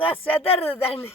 நொங்க செதறது தண்ணி.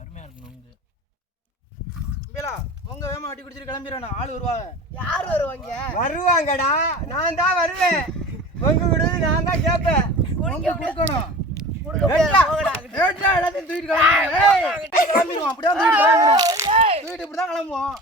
அருமையா இருக்கு நொங்கு. உங்க வேமா அடி குடிச்சிட்டு கிளம்பிடுறேன். ஆள் வருவாங்க. யார் வருவாங்க? வருவாங்கடா, நான் தான் வருவேன். உங்க விடுறது நான் தான் கேட்பேன். கொடுக்கணும். எல்லாத்தையும் தூக்கிட்டு கிளம்பிடுவோம். அப்படியே தூக்கிட்டு இப்படிதான் கிளம்புவோம்.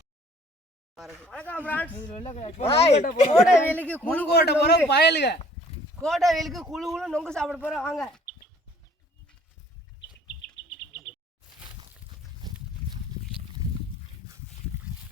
கோடை வெயிலுக்கு முழுக்கோட்டை போறோம் பயலுங்க. கோடை வெயிலுக்கு குழு குழு நொங்கு சாப்பிட போறோம். வாங்க.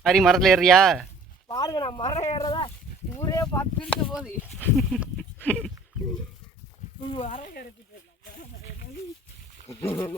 ஹரி மரத்துல ஏறியா? பாருங்க, நான் மரம் ஏறதா ஊரே பார்த்து பிரிக்க போகுது.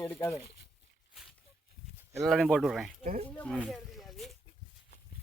எடுக்காத, எல்லாத்தையும் போட்டு விடுறேன்.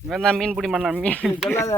இவன் தான் மீன் பிடி பண்ண மீன் சொல்லாத.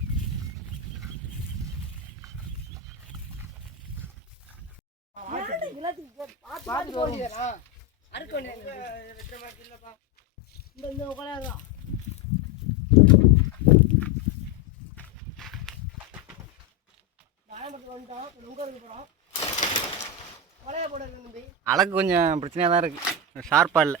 அழகு கொஞ்சம் பிரச்சனையாக தான் இருக்கு, ஷார்ப்பாக இல்லை.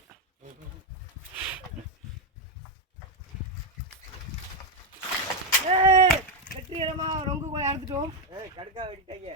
வெற்றிகரமா ரொம்ப கூட எடுத்துட்டோம். கடுக்கா வெட்டிட்டாங்க.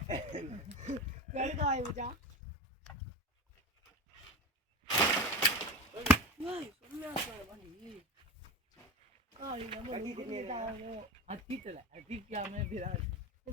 கடுக்கா ஆயிடுச்சா?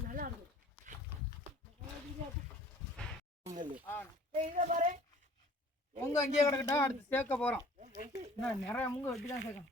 நல்லா இருக்கும். முங்க அங்கேயே கிடக்கட்டும், அடுத்து சேர்க்க போறோம். நிறைய முங்க வெட்டி தான் சேர்க்கணும்.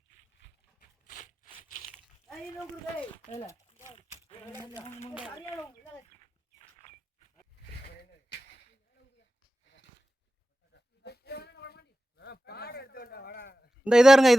இந்த இதா இருங்க,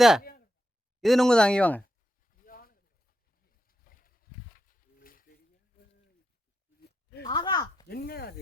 இது நுங்கு தான். அங்கே வாங்க. என்ன அது?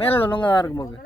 மேல உள்ள நுங்க தான் இருக்கும் போது.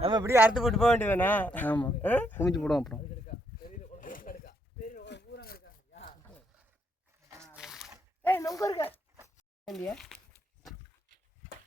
நம்ம இப்படியே அறுத்து போட்டு போக வேண்டியதானா? ஆமா, குமிச்சு போடுவோம். அப்புறம்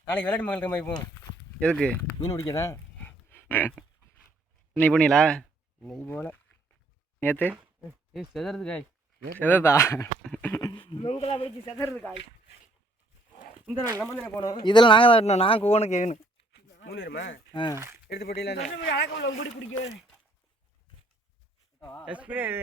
நாளைக்கு விளையாட்டு மகளுக்கு போய் எதுக்கு மீன் பிடிக்கதான்? இன்னைக்கு போனீங்களா? இன்னைக்கு போல. நேற்று செதறது காய். செதறதா? இந்த நாள் நம்ம தானே போனோம். இதெல்லாம் நாங்கள் தான் வெட்டணும். நான் கோவனு கேட்கணும். 3 பேருமா? ஆ, எடுத்து போட்டீங்களா?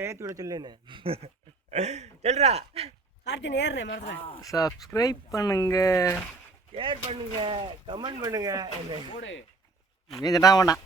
ஏற்றி விட சொல்லுன்னு சொல்றா. சப்ஸ்கிரைப் பண்ணுங்க, ஷேர் பண்ணுங்க, கமெண்ட் பண்ணுங்க. நீச்சட்டா வேண்டாம்,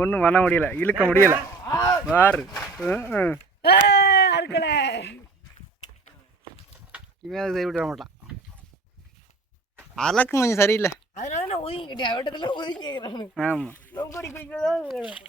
ஒன்றும் பண்ண முடியல, இழுக்க முடியல. வாரு இவன் அதுக்கு சரி விட்டு வர மாட்டான். அலக்கும் கொஞ்சம் சரியில்லை. அதனால நான் ஒதுங்கிக்கிட்டேன். வெட்டத்துல ஒதுங்கிக்கிறேன். ஆமாம், நொங்கடி குடிக்கிறதா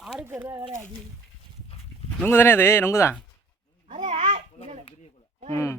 ஆறுக்கிறதா வேலை. நுங்கு தானே அது? நுங்கு தான். ம்,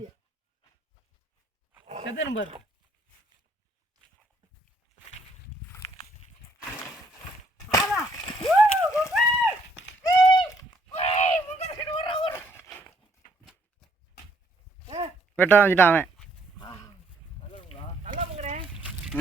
வெட்ட ஆரம்பிச்சிட்டான் அவன்.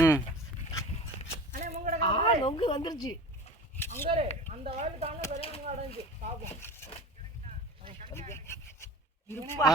ம், நொங்கு வந்துருச்சு.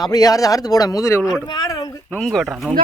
அப்படி யாரும் அறுத்து போட முதுகு எவ்வளோ ஓட்டும். நொங்கு நுங்கு வெட்டுறான். நுங்கு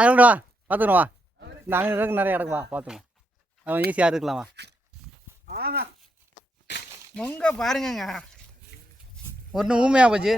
அதோட வா, பார்த்துக்கணும். வா, நாங்கள் இருக்கு நிறைய இடக்கு. வா, பார்த்துக்கோம். அவன் ஈஸியாக இருக்கலாம். வா. நொங்க பாருங்க, ஒன்று ஊமையாக போச்சு.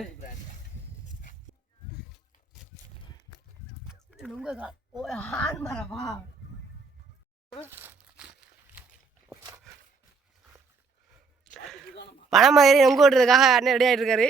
பணம் மாதிரி நொங்கு ஓட்டுறதுக்காக அண்ணன் ரெடி ஆகிட்டு இருக்காரு.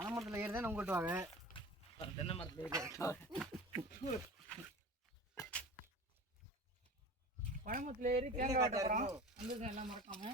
பனைமரத்தில் ஏறி தான் நொங்கு வெட்டுவாங்க. தென்னை மரத்தில் ஏறி பழமரத்தில் ஏறி தேங்காய் வெட்ட போகிறோம். வந்துருங்க எல்லாம் மறக்காம.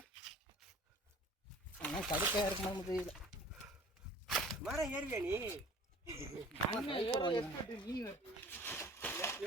ஆனால் கடுக்கையாக இருக்கு மரம் தெரியல. மரம் ஏறுவியா நீ?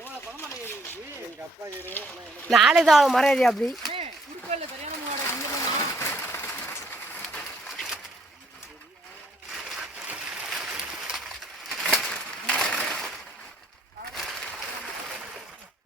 எவ்வளோ பழமரம் ஏறி இருக்கு. எங்கள் அப்பா ஏறு. நாளை தான் மரம் ஏறி அப்படி குறுக்கல்ல சரியான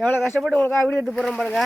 எவ்வளோ கஷ்டப்பட்டு உங்களுக்காக வீடியோ எடுத்து போடுறோம் பாருங்க.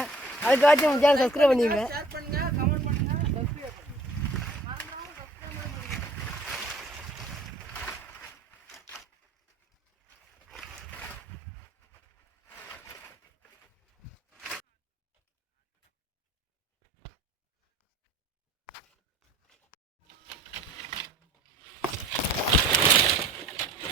அதுக்காச்சும் உங்கள் சேனல் சப்ஸ்கிரைப் பண்ணிடுங்க. ஷேர் பண்ணுங்க, கமெண்ட் பண்ணுங்க, சப்ஸ்கிரைப் பண்ணுங்க.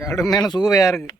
கடுமையான சுவையாக இருக்கு.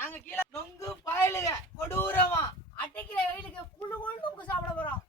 நாங்க கீழே நொங்கு பாயலுங்க கொடூரமா அட்டைக்கிற வெயிலுக்கு குழு குழு நொங்கு சாப்பிட போறோம்.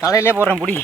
தலையிலே போடுறேன் புடி.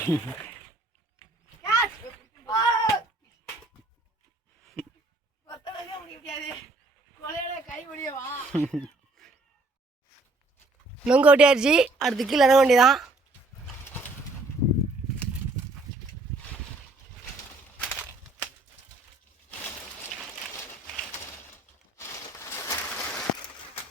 நொங்கு ஒட்டியாச்சு. அடுத்து கீழே இறங்க வேண்டியதான்.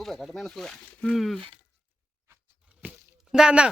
சூப்பர், கடுமையான சூவை. இந்தா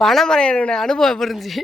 பனைமரம் ஏறின அனுபவம் எப்படி இருந்துச்சு?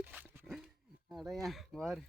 அடையா வாரு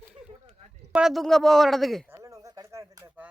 பழம் தூங்க போகிற இடத்துக்கு நல்ல நொங்க கடுக்காது தெரியலப்பா.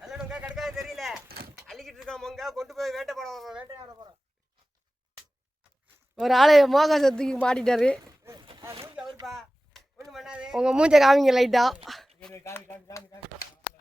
நல்ல நொங்க கடுக்காது தெரியல. அள்ளிக்கிட்டு இருக்கான் மொங்க. கொண்டு போய் வேட்டையாட போகிறோம். ஒரு ஆளு மோக சத்துக்கு மாட்டிட்டாரு. மூஞ்சி அவருப்பா ஒன்றும் பண்ணாது. உங்கள் மூஞ்ச காமிங்க லைட்டா.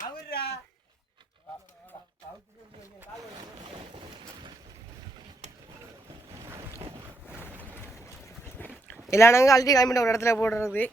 அவருடா எல்லா நாங்கள் அழுத்தி கிளம்பிட்ட ஒரு இடத்துல போடுறது.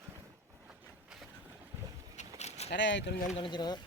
கரையாய் தொழில் தொலைச்சிடும்.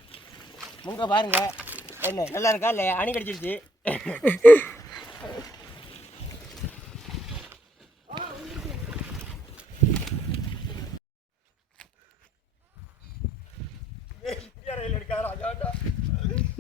முங்க பாருங்க என்ன நல்லா இருக்கா இல்லை? அணி கடிச்சிருச்சு.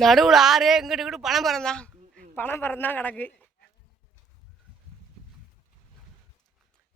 நடுவில் ஆறு இங்கிட்டு பனைமரம் தான் கிடக்கு.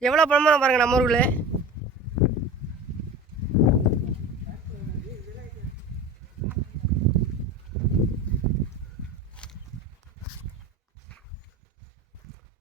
எவ்வளோ பனைமரம் பாருங்க நம்ம ஊரில்.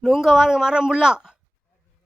நுங்க பாருங்க மரம் ஃபுல்லா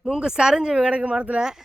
நுங்கு சரிஞ்சு கிடக்கு மரத்தில்.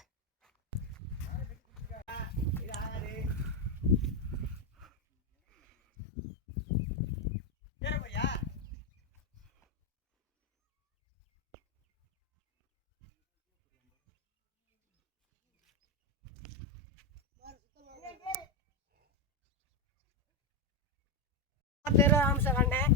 பேர் ஆரம்பிச்ச கண்டேன்.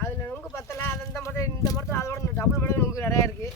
அதில் நுங்கு பத்தலை. அது இந்த மரத்தில் அதோட டபுள் மடங்கு நுங்கு நிறையா இருக்குது.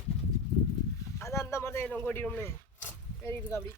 அது அந்த மரத்தில் நுங்கு ஓட்டிடும்னு ஏறிட்டு இருக்கா. அப்படி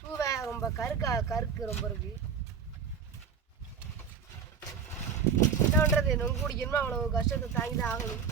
சூவை ரொம்ப கருக்கு ரொம்ப இருக்கு. என்ன பண்ணுறது? நுங்கு குடிக்கணும்னா அவ்வளோ கஷ்டத்தை தாங்கி தான் ஆகணும்.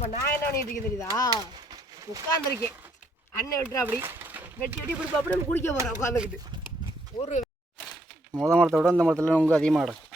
அப்போ நான் என்ன பண்ணிட்டு இருக்கேன் தெரியுதா? உட்காந்துருக்கேன். அண்ணன் விட்டுரு அப்படி வெட்டி வெட்டி இப்படி அப்படின்னு குடிக்க போகிறேன் உட்காந்துக்கிட்டு. ஒரு மரத்தை விட இந்த மரத்தில் நுங்கு அதிகமாக கிடக்கு.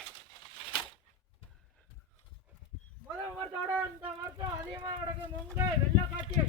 மரத்தோட இந்த மரத்தை அதிகமாக கிடக்கு நுங்கு வெள்ளை காட்சி.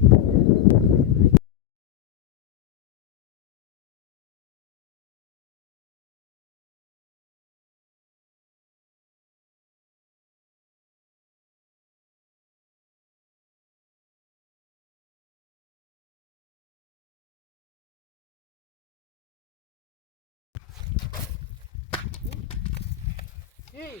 ஏய்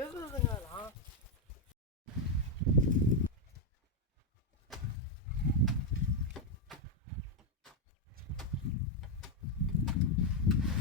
எதுங்கடா?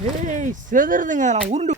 ஏய் செதறுதுங்க, நான் உருண்டு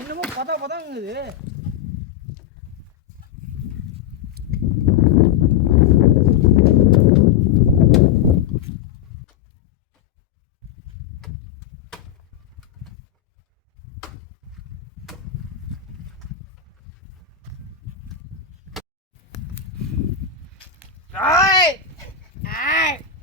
இன்னமும் பதாங்குது.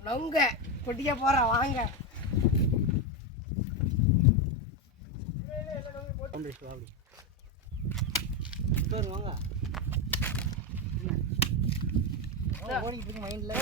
நொங்க கொட்டிக்க போகிறேன் வாங்க. வாங்க ஓடிக்கிட்டு இருக்கு மைண்டில்.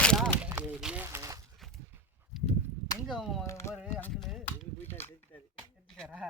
எங்கே அவங்க ஒரு அங்கிள் போயிட்டாரா?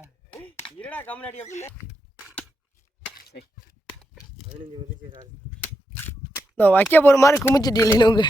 இருடா கம்முனாடி அப்படின்னு 15 வந்துச்சு சார். நான் வைக்க போகிற மாதிரி குமிச்சிட்டு இல்லை நொங்கு.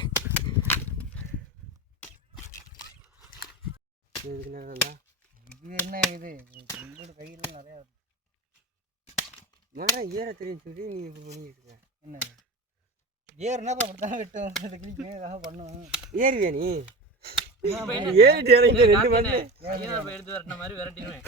இது என்ன இது கையில் நிறையா நிறையா ஏற தெரியும் சொல்லி நீ பண்ணிட்டு இருக்க. என்ன ஏறுனாப்பா அப்படித்தான் வெட்டும் கிளிக்காக பண்ணுவோம். ஏறுவியா நீ? ஏறிட்டு இறங்கிட்டு 2 மணி எடுத்து வரட்ட மாதிரி விரட்டிடுவேன்.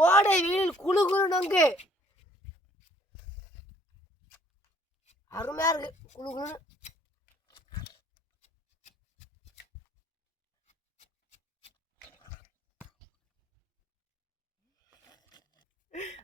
கோடை வெயில் குளு குளு நொங்கு அருமையாக இருக்கு. குளு குளுன்னு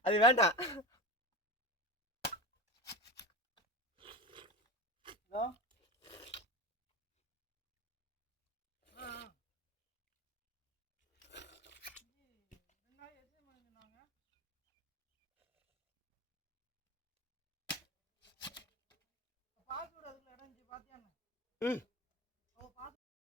அது வேண்டாம்.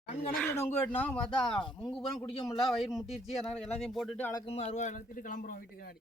கண் கணக்கில் நொங்கு வெட்டினோம். பார்த்தா முங்கு பூரா குடிக்க முடியல, வயிறு முட்டிடுச்சு. அதனால் எல்லாத்தையும் போட்டுட்டு அளக்கமும் அருவா நடத்திட்டு கிளம்புறோம் வீட்டுக்கு நாடி.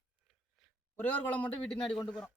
ஒரே ஒரு குளம் மட்டும் வீட்டுக்கு நாடி கொண்டு போகிறோம்.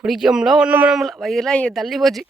குடிக்க முடியல, ஒன்றும் பண்ண முடியல. வயிறுலாம் இங்கே தள்ளி போச்சு.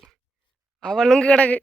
அவளுங்க கிடக்கு.